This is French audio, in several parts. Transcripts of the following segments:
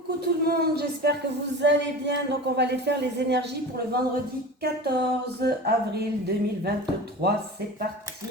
Coucou tout le monde, j'espère que vous allez bien. Donc on va aller faire les énergies pour le vendredi 14 avril 2023. C'est parti.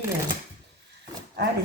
Allez,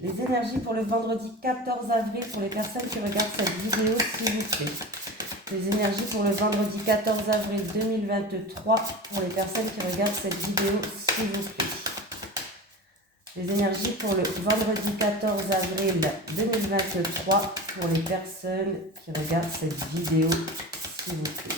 les énergies pour le vendredi 14 avril pour les personnes qui regardent cette vidéo, s'il vous plaît. Les énergies pour le vendredi 14 avril 2023 pour les personnes qui regardent cette vidéo, s'il vous plaît. Les énergies pour le vendredi 14 avril 2023 pour les personnes qui regardent cette vidéo, s'il vous plaît.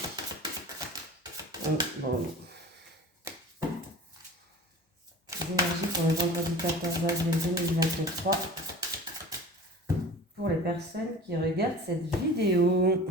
Bon. Les énergies pour le vendredi 14 avril 2023 pour les personnes qui regardent cette vidéo.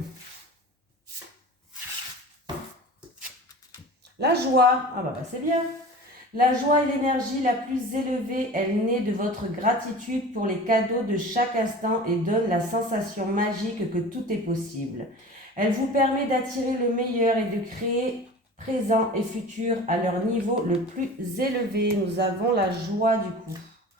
La joie, c'est bien. La joie est l'énergie la plus élevée, elle naît de votre gratitude pour les cadeaux de chaque instant et donne la sensation magique que tout est possible. Elle vous permet d'attirer le meilleur et de créer présent et futur à leur niveau le plus élevé. Nous avons la joie du coup.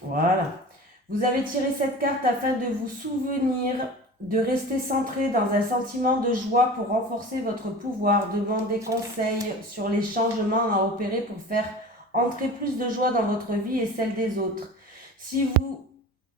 Voilà. Vous avez tiré cette carte afin de vous souvenir de rester centré dans un sentiment de joie pour renforcer votre pouvoir. Demandez conseil sur les changements à opérer pour faire entrer plus de joie dans votre vie et celle des autres. Si vous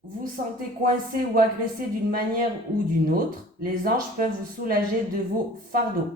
vous sentez coincé ou agressé d'une manière ou d'une autre, les anges peuvent vous soulager de vos fardeaux.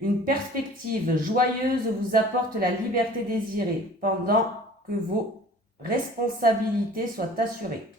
Une perspective joyeuse vous apporte la liberté désirée pendant que vos responsabilités soient assurées.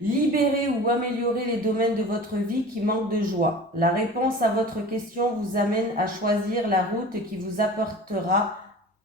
Libérer ou améliorer les domaines de votre vie qui manquent de joie. La réponse à votre question vous amène à choisir la route qui vous apportera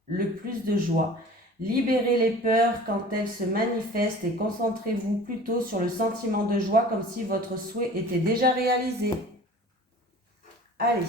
le plus de joie. Libérez les peurs quand elles se manifestent et concentrez-vous plutôt sur le sentiment de joie comme si votre souhait était déjà réalisé. Allez.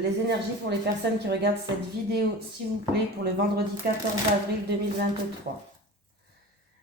Les énergies pour les personnes qui regardent cette vidéo, s'il vous plaît, pour le vendredi 14 avril 2023.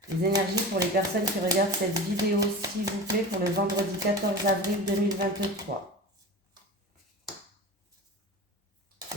Les énergies pour les personnes qui regardent cette vidéo, s'il vous plaît, pour le vendredi 14 avril 2023.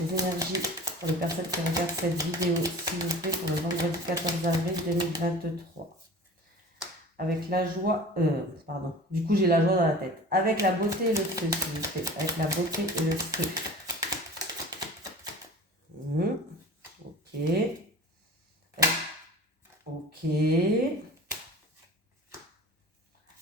Les énergies pour les personnes qui regardent cette vidéo, s'il vous plaît, pour le vendredi 14 avril 2023. Avec la joie, du coup j'ai la joie dans la tête. Avec la beauté et le feu, s'il vous plaît. Avec la beauté et le feu. Ok. Ok.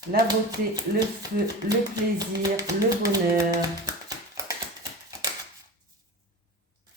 La beauté, le feu, le plaisir, le bonheur.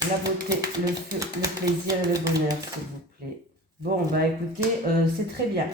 La beauté, le feu, le plaisir et le bonheur, s'il vous plaît. Bon, écoutez, c'est très bien.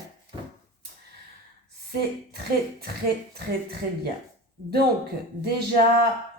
C'est très bien. Donc, déjà,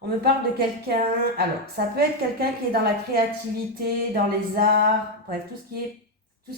on me parle de quelqu'un, alors ça peut être quelqu'un qui est dans la créativité, dans les arts, bref, tout ce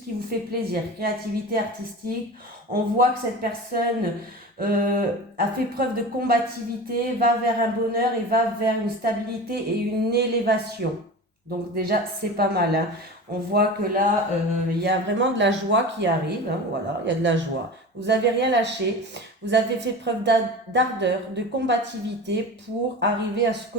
qui vous fait plaisir, créativité artistique. On voit que cette personne a fait preuve de combativité, va vers un bonheur et va vers une stabilité et une élévation. Donc déjà, c'est pas mal. Hein. On voit que là, il y a vraiment de la joie qui arrive. Hein, voilà, il y a de la joie. Vous n'avez rien lâché. Vous avez fait preuve d'ardeur, de combativité pour arriver à ce que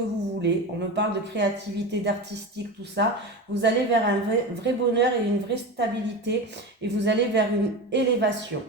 vous voulez. On me parle de créativité, d'artistique, tout ça. Vous allez vers un vrai bonheur et une vraie stabilité. Et vous allez vers une élévation.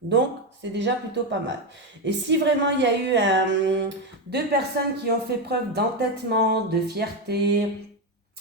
Donc, c'est déjà plutôt pas mal. Et si vraiment il y a eu deux personnes qui ont fait preuve d'entêtement, de fierté,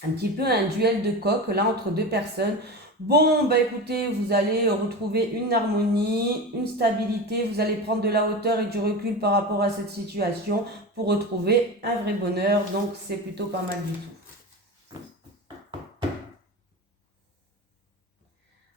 un petit peu un duel de coq là entre deux personnes. Bon, écoutez, vous allez retrouver une harmonie, une stabilité, vous allez prendre de la hauteur et du recul par rapport à cette situation pour retrouver un vrai bonheur. Donc, c'est plutôt pas mal du tout.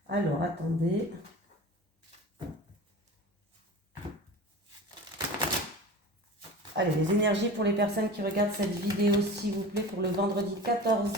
Alors, attendez. Allez, les énergies pour les personnes qui regardent cette vidéo, s'il vous plaît, pour le vendredi 14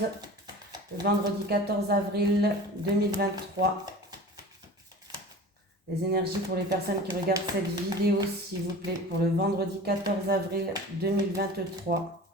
avril 2023. Les énergies pour les personnes qui regardent cette vidéo, s'il vous plaît, pour le vendredi 14 avril 2023.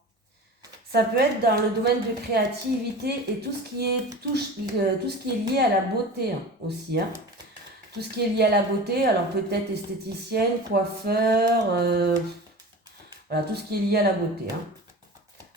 Ça peut être dans le domaine de créativité et tout ce qui est lié à la beauté hein, aussi. Hein. Tout ce qui est lié à la beauté, alors peut-être esthéticienne, coiffeur, voilà, tout ce qui est lié à la beauté. Hein.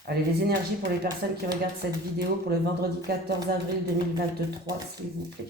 Allez, les énergies pour les personnes qui regardent cette vidéo pour le vendredi 14 avril 2023, s'il vous plaît.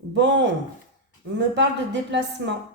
Bon, on me parle de déplacement.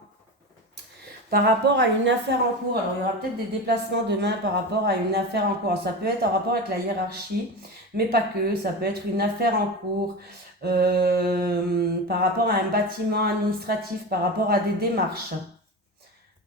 Par rapport à une affaire en cours, alors il y aura peut-être des déplacements demain par rapport à une affaire en cours. Alors, ça peut être en rapport avec la hiérarchie, mais pas que. Ça peut être une affaire en cours, par rapport à un bâtiment administratif, par rapport à des démarches.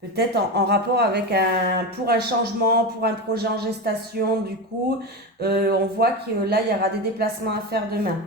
Peut-être en rapport avec pour un changement, pour un projet en gestation. Du coup, on voit que là, il y aura des déplacements à faire demain.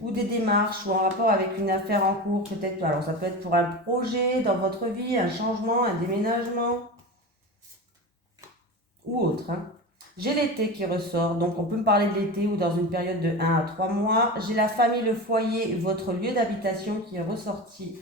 Ou des démarches, ou en rapport avec une affaire en cours, peut-être. Alors, ça peut être pour un projet dans votre vie, un changement, un déménagement, ou autre. Hein. J'ai l'été qui ressort, donc on peut me parler de l'été ou dans une période de 1 à 3 mois. J'ai la famille, le foyer, votre lieu d'habitation qui est ressorti.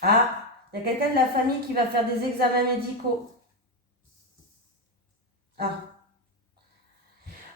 Ah, il y a quelqu'un de la famille qui va faire des examens médicaux. Ah.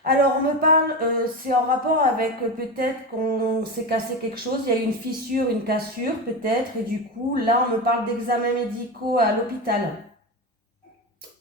Alors, on me parle, c'est en rapport avec peut-être qu'on s'est cassé quelque chose, il y a eu une fissure, une cassure peut-être, et du coup, là, on me parle d'examens médicaux à l'hôpital.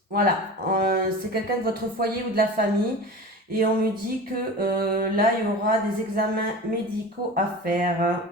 Voilà, c'est quelqu'un de votre foyer ou de la famille, et on me dit que là, il y aura des examens médicaux à faire.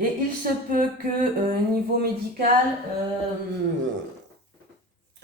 Et il se peut que niveau médical,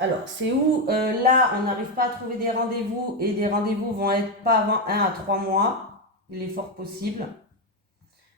alors c'est où là on n'arrive pas à trouver des rendez-vous et des rendez-vous vont être pas avant 1 à 3 mois, il est fort possible.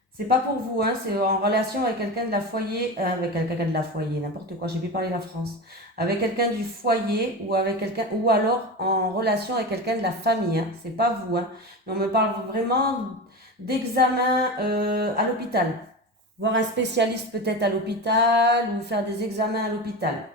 C'est pas pour vous, hein, c'est en relation avec quelqu'un de la foyer, avec quelqu'un de la foyer, n'importe quoi, j'ai pu parler la France, avec quelqu'un du foyer ou avec quelqu'un, ou alors en relation avec quelqu'un de la famille, hein, c'est pas vous, hein, mais on me parle vraiment d'examen à l'hôpital. Voir un spécialiste peut-être à l'hôpital ou faire des examens à l'hôpital.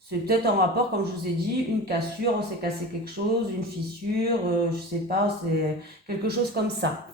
C'est peut-être en rapport, comme je vous ai dit, une cassure, on s'est cassé quelque chose, une fissure, je sais pas, c'est quelque chose comme ça.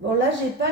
Bon, là, j'ai pas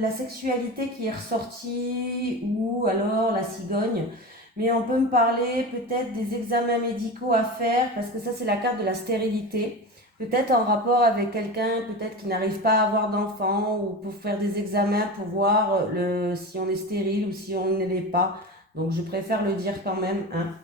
la sexualité qui est ressortie ou alors la cigogne, mais on peut me parler peut-être des examens médicaux à faire parce que ça, c'est la carte de la stérilité. Peut-être en rapport avec quelqu'un, peut-être qui n'arrive pas à avoir d'enfant ou pour faire des examens pour voir si on est stérile ou si on ne l'est pas. Donc, je préfère le dire quand même, hein.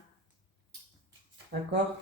D'accord?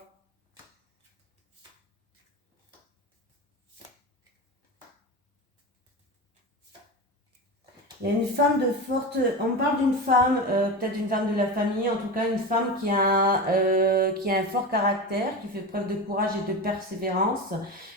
Il y a une femme de forte. On parle d'une femme, peut-être une femme de la famille, en tout cas une femme qui a un fort caractère, qui fait preuve de courage et de persévérance.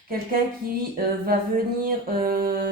Quelqu'un qui va venir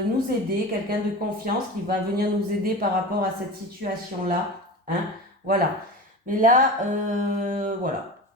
nous aider, quelqu'un de confiance qui va venir nous aider par rapport à cette situation-là. Hein, voilà. Mais là, voilà.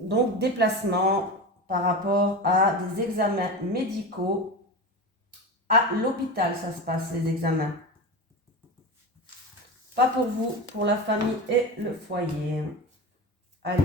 Donc, déplacement par rapport à des examens médicaux. À l'hôpital, ça se passe, les examens. Pas pour vous, pour la famille et le foyer. Allez.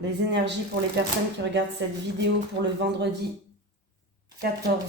Les énergies pour les personnes qui regardent cette vidéo pour le vendredi 14.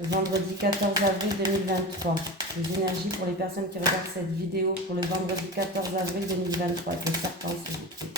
Le vendredi 14 avril 2023. Les énergies pour les personnes qui regardent cette vidéo pour le vendredi 14 avril 2023. Avec les serpents, s'il vous plaît.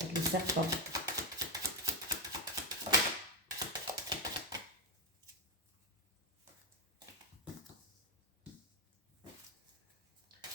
Avec les serpents.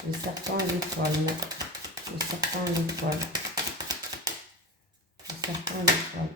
Le serpent et l'étoile. Le serpent et l'étoile. Le serpent et l'étoile.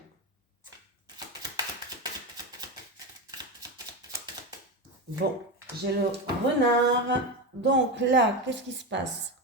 Bon, j'ai le renard. Donc là, qu'est-ce qui se passe?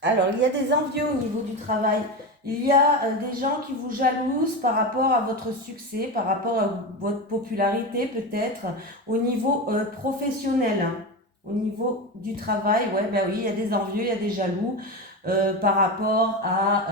Alors, il y a des envieux au niveau du travail. Il y a des gens qui vous jalousent par rapport à votre succès, par rapport à votre popularité peut-être, au niveau professionnel. Au niveau du travail, ouais, ben oui, il y a des envieux, il y a des jaloux par rapport à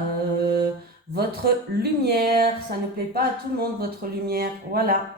votre lumière. Ça ne plaît pas à tout le monde, votre lumière. Voilà.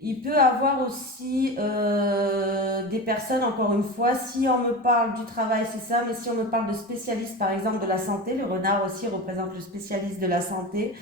Il peut avoir aussi des personnes, encore une fois, si on me parle du travail, c'est ça, mais si on me parle de spécialistes, par exemple, de la santé, le renard aussi représente le spécialiste de la santé,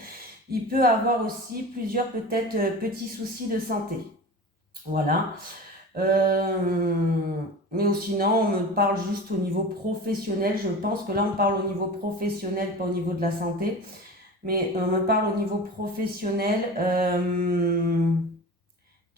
il peut avoir aussi plusieurs peut-être petits soucis de santé. Voilà. Mais sinon, on me parle juste au niveau professionnel. Je pense que là, on parle au niveau professionnel, pas au niveau de la santé. Mais on me parle au niveau professionnel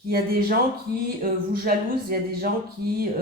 qu'il y a des gens qui vous jalousent, il y a des gens qui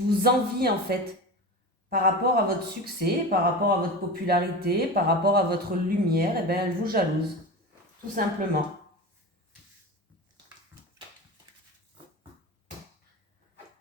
vous envient en fait par rapport à votre succès, par rapport à votre popularité, par rapport à votre lumière, et bien elles vous jalousent, tout simplement.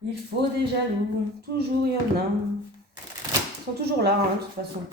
Il faut des jaloux, toujours il y en a. Ils sont toujours là, hein, de toute façon.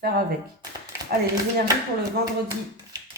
Faire avec. Allez, les énergies pour le vendredi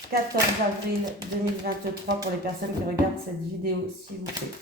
14 avril 2023 pour les personnes qui regardent cette vidéo, s'il vous plaît.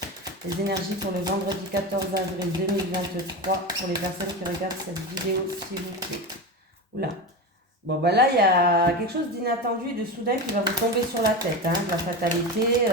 Les énergies pour le vendredi 14 avril 2023 pour les personnes qui regardent cette vidéo, s'il vous plaît. Oula. Bon, ben là, il y a quelque chose d'inattendu et de soudain qui va vous tomber sur la tête, hein, de la fatalité.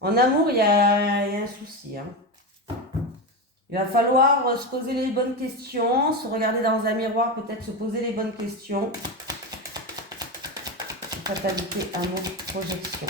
En amour, il y a un souci, hein. Il va falloir se poser les bonnes questions, se regarder dans un miroir, peut-être se poser les bonnes questions. Fatalité, amour, projection.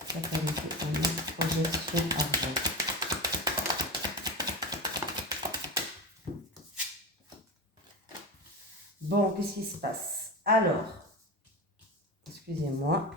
Fatalité, amour, projection, argent. Bon, qu'est-ce qui se passe? Alors, excusez-moi.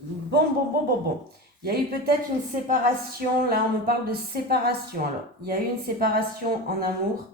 Bon. Il y a eu peut-être une séparation. Là, on me parle de séparation. Alors, il y a eu une séparation en amour.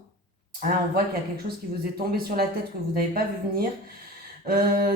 Hein, on voit qu'il y a quelque chose qui vous est tombé sur la tête que vous n'avez pas vu venir.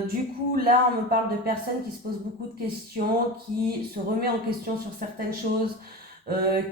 Du coup, là, on me parle de personnes qui se posent beaucoup de questions, qui se remet en question sur certaines choses,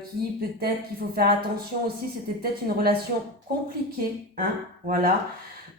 qui peut-être qu'il faut faire attention aussi. C'était peut-être une relation compliquée, hein, voilà.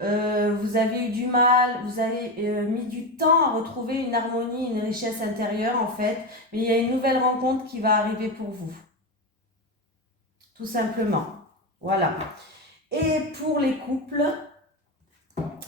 Vous avez eu du mal, vous avez mis du temps à retrouver une harmonie, une richesse intérieure en fait, mais il y a une nouvelle rencontre qui va arriver pour vous. Tout simplement. Voilà. Et pour les couples,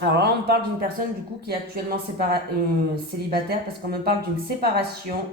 alors là on me parle d'une personne du coup qui est actuellement célibataire parce qu'on me parle d'une séparation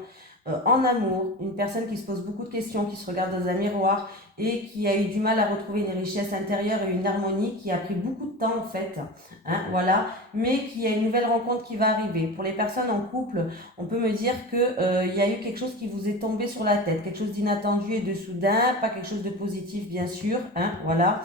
en amour, une personne qui se pose beaucoup de questions, qui se regarde dans un miroir et qui a eu du mal à retrouver une richesse intérieure et une harmonie qui a pris beaucoup de temps en fait, hein, voilà, mais qui a une nouvelle rencontre qui va arriver. Pour les personnes en couple, on peut me dire que y a eu quelque chose qui vous est tombé sur la tête, quelque chose d'inattendu et de soudain, pas quelque chose de positif bien sûr, hein, voilà,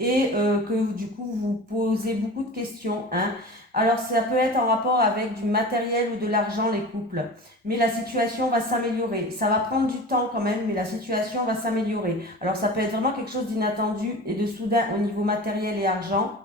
et que du coup vous posez beaucoup de questions, hein. Alors ça peut être en rapport avec du matériel ou de l'argent les couples, mais la situation va s'améliorer. Ça va prendre du temps quand même, mais la situation va s'améliorer. Alors ça peut être vraiment quelque chose d'inattendu et de soudain au niveau matériel et argent,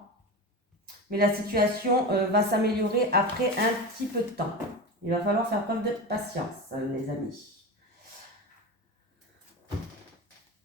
mais la situation va s'améliorer après un petit peu de temps. Il va falloir faire preuve de patience, les amis.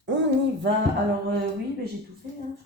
On y va. Alors oui, mais j'ai tout fait, hein.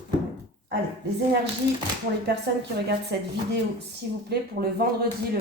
Allez, les énergies pour les personnes qui regardent cette vidéo, s'il vous plaît, pour le vendredi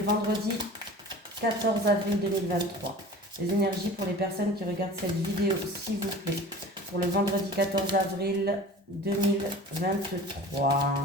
14 avril 2023. Les énergies pour les personnes qui regardent cette vidéo, s'il vous plaît, pour le vendredi 14 avril 2023.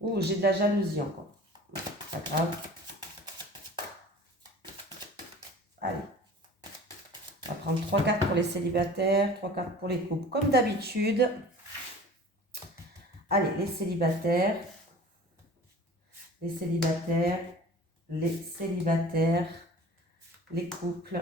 Ouh, j'ai de la jalousie encore. Pas grave. Allez. On va prendre 3 cartes pour les célibataires, 3 cartes pour les couples, comme d'habitude. Allez, les célibataires, les couples,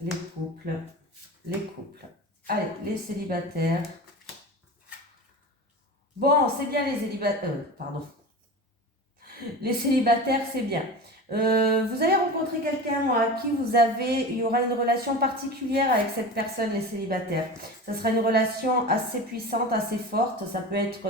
les couples. Allez, les célibataires. Bon, c'est bien les célibataires. Pardon. Les célibataires, c'est bien. Vous allez rencontrer quelqu'un à qui il y aura une relation particulière avec cette personne, les célibataires. Ça sera une relation assez puissante, assez forte. Ça peut être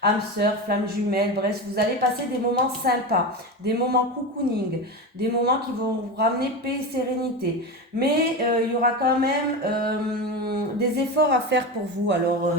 âme sœur, flamme jumelle, bref, vous allez passer des moments sympas, des moments cocooning, des moments qui vont vous ramener paix et sérénité. Mais il y aura quand même des efforts à faire pour vous. Alors,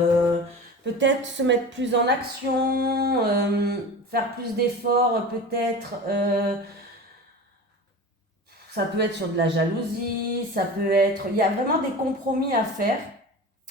peut-être se mettre plus en action, faire plus d'efforts, peut-être... ça peut être sur de la jalousie, ça peut être... Il y a vraiment des compromis à faire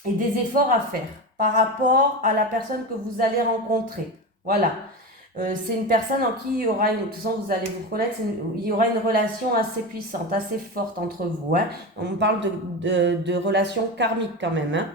et des efforts à faire par rapport à la personne que vous allez rencontrer. Voilà. C'est une personne en qui il y aura de toute façon vous allez vous connaître, il y aura une relation assez puissante, assez forte entre vous, hein. On parle de relations karmiques quand même, hein.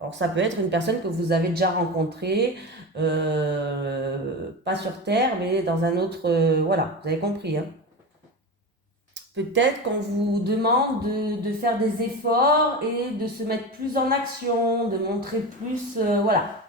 Alors ça peut être une personne que vous avez déjà rencontrée, pas sur Terre, mais dans un autre... voilà, vous avez compris, hein. Peut-être qu'on vous demande de faire des efforts et de se mettre plus en action, de montrer plus, voilà,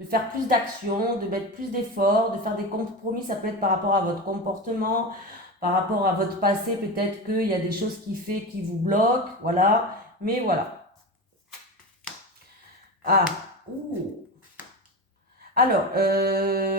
de faire plus d'actions, de mettre plus d'efforts, de faire des compromis. Ça peut être par rapport à votre comportement, par rapport à votre passé. Peut-être qu'il y a des choses qui vous bloquent, voilà. Mais voilà. Ah, ouh. Alors,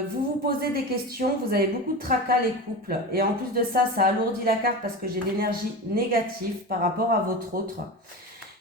vous vous posez des questions, vous avez beaucoup de tracas les couples, et en plus de ça, ça alourdit la carte parce que j'ai l'énergie négative par rapport à votre autre.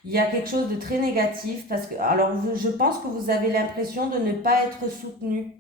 Il y a quelque chose de très négatif parce que, alors, je pense que vous avez l'impression de ne pas être soutenu,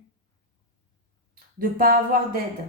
de ne pas avoir d'aide,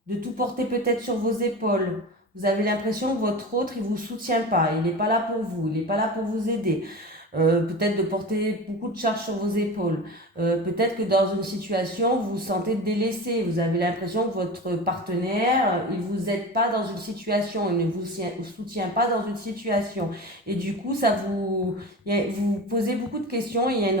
de tout porter peut-être sur vos épaules. Vous avez l'impression que votre autre, il ne vous soutient pas, il n'est pas là pour vous, il n'est pas là pour vous aider. Peut-être de porter beaucoup de charges sur vos épaules. Peut-être que dans une situation, vous vous sentez délaissé. Vous avez l'impression que votre partenaire, il ne vous aide pas dans une situation, il ne vous soutient pas dans une situation. Et du coup, vous posez beaucoup de questions et il y a une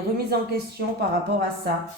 remise en question par rapport à ça.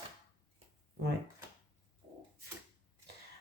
Ouais.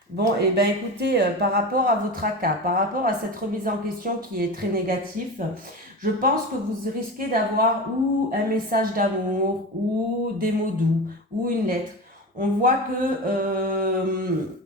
Bon, et bien écoutez, par rapport à votre tracas, par rapport à cette remise en question qui est très négative, je pense que vous risquez d'avoir ou un message d'amour, ou des mots doux, ou une lettre. On voit que,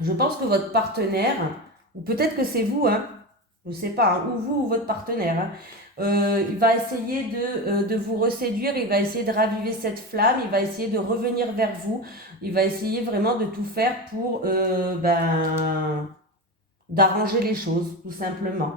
je pense que votre partenaire, ou peut-être que c'est vous, hein, je ne sais pas, hein, ou vous ou votre partenaire, hein, il va essayer de vous reséduire, il va essayer de raviver cette flamme, il va essayer de revenir vers vous, il va essayer vraiment de tout faire pour d'arranger les choses, tout simplement.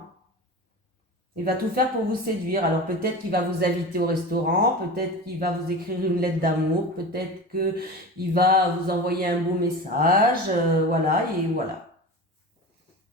Il va tout faire pour vous séduire. Alors peut-être qu'il va vous inviter au restaurant, peut-être qu'il va vous écrire une lettre d'amour, peut-être qu'il va vous envoyer un beau message, voilà, et voilà.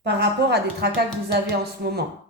Par rapport à des tracas que vous avez en ce moment,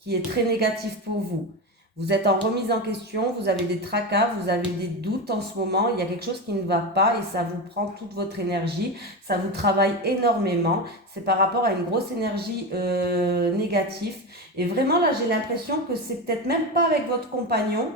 qui est très négatif pour vous. Vous êtes en remise en question, vous avez des tracas, vous avez des doutes en ce moment, il y a quelque chose qui ne va pas et ça vous prend toute votre énergie, ça vous travaille énormément. C'est par rapport à une grosse énergie négative. Et vraiment là, j'ai l'impression que c'est peut-être même pas avec votre compagnon.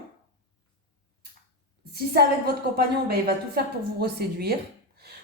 Si c'est avec votre compagnon, ben, il va tout faire pour vous reséduire.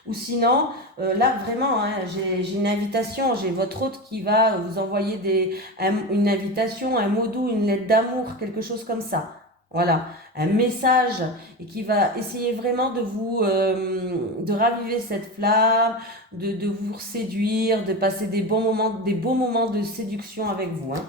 Ou sinon, là vraiment, hein, j'ai une invitation, j'ai votre hôte qui va vous envoyer une invitation, un mot doux, une lettre d'amour, quelque chose comme ça. Voilà, un message et qui va essayer vraiment de raviver cette flamme, de vous séduire, de passer des beaux moments de séduction avec vous, hein,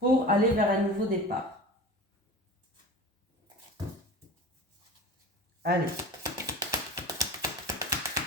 pour aller vers un nouveau départ. Allez.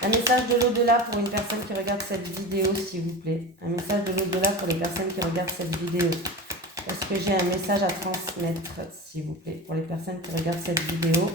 Un message de l'au-delà pour une personne qui regarde cette vidéo, s'il vous plaît. Un message de l'au-delà pour les personnes qui regardent cette vidéo. Est-ce que j'ai un message à transmettre, s'il vous plaît, pour les personnes qui regardent cette vidéo?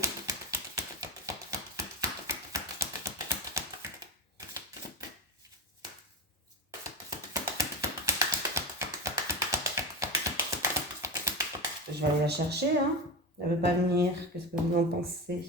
Je vais aller la chercher, hein. Elle ne veut pas venir. Qu'est-ce que vous en pensez?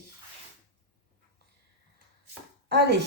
Allez.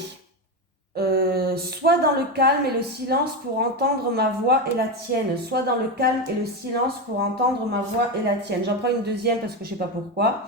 Sois dans le calme et le silence pour entendre ma voix et la tienne. Sois dans le calme et le silence pour entendre ma voix et la tienne. J'en prends une deuxième parce que je ne sais pas pourquoi.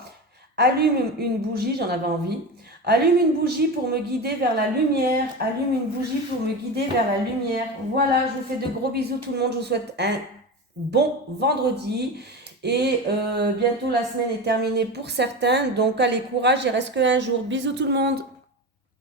Allume une bougie, j'en avais envie. Allume une bougie pour me guider vers la lumière. Allume une bougie pour me guider vers la lumière. Voilà, je vous fais de gros bisous tout le monde. Je vous souhaite un bon vendredi. Et bientôt la semaine est terminée pour certains. Donc allez, courage, il reste qu'un jour. Bisous tout le monde.